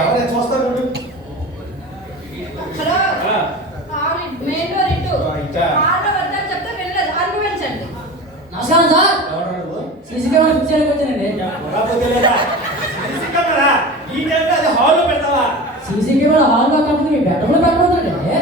ఎవరైనా చూస్తారు hello main door ఇటు ఆర్డర్ వద్దని చెప్తే వెళ్ళలేదు అనుభవించండి. నమస్కారం సార్. సీసీ కెమెరా ఫిక్స్ చేయడానికి వచ్చానండి. సీసీ కెమెరా హాల్లో కంపెనీ బెడ్రూమ్లో పెట్టబోతుందండి.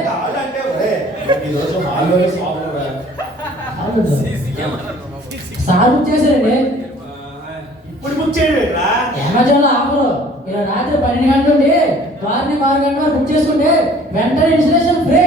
సార్ బుక్ చేశారండి. ఇప్పుడు బుక్ చేయండి. అమెజాన్లో ఆఫర్ ఇలా రాత్రి 12 గంటల నుండి మార్నింగ్ 6 గంటల వరకు బుక్ చేసుకుంటే వెంటనే ఇన్స్టలేషన్ ఫ్రీ.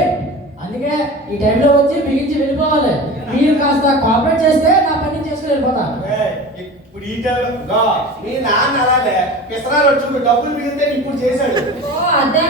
అందుకే ఈ టైంలో వచ్చి బిగించి వెళ్ళిపోవాలి. మీరు కాస్త కోఆపరేట్ చేస్తే నా పని చేసుకుని వెళ్ళిపోతా. ఇప్పుడు ఈ టైంలో మీ నాన్న అలాగే పిసరాలు చూడు డబ్బులు మిగిలితే ఇప్పుడు చేశాడు. ఓ అదా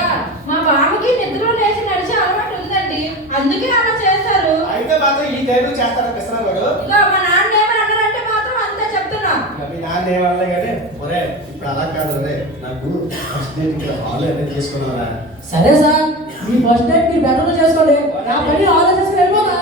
మా బాబుకి నిద్రలో లేచి నడిచే అలవాటు ఉందండి, అందుకే అలా చేస్తారు. అయితే మాత్రం ఈ టైంలో చేస్తారా పిసరాలు? ఇదిగో మా నాన్న ఏమని అన్నారంటే మాత్రం అంతే చెప్తున్నా. మీ నాన్న ఏమన్నా కానీ ఒరే ఇప్పుడు అలా కాదు రే, నాకు ఫస్ట్ డేట్ హాల్ అరేంజ్ చేసుకున్నారా? సరే సార్, మీ ఫస్ట్ టైం మీరు బెడ్రూమ్లో చేసుకోండి, నా పని హాల్లో చేసుకుని వెళ్ళిపోతా.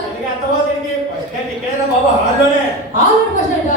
ఇక్కడైనా బాబు హాల్లోనే హాల్లో ఫస్ట్ నైట్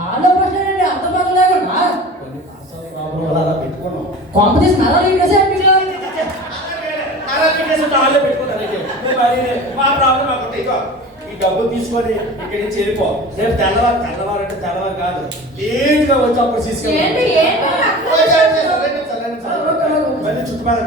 హాల్లో ఫస్ట్ నైట్ అండి, అంత బాధ లేకుండా అలా పెట్టుకున్నాం. కొంప తీసి నరాలు హాల్లో పెట్టుకున్నారు. మా ప్రాబ్లం మాకుంటే ఇక ఈ డబ్బులు తీసుకొని ఇక్కడి నుంచి వెళ్ళిపో. రేపు తెల్లవారు కాదు లేట్ గా వచ్చి అప్పుడు ఏంటి చుట్టుపక్కల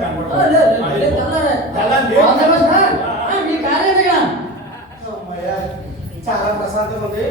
చాలా ప్రశాంతంగా ఉంది.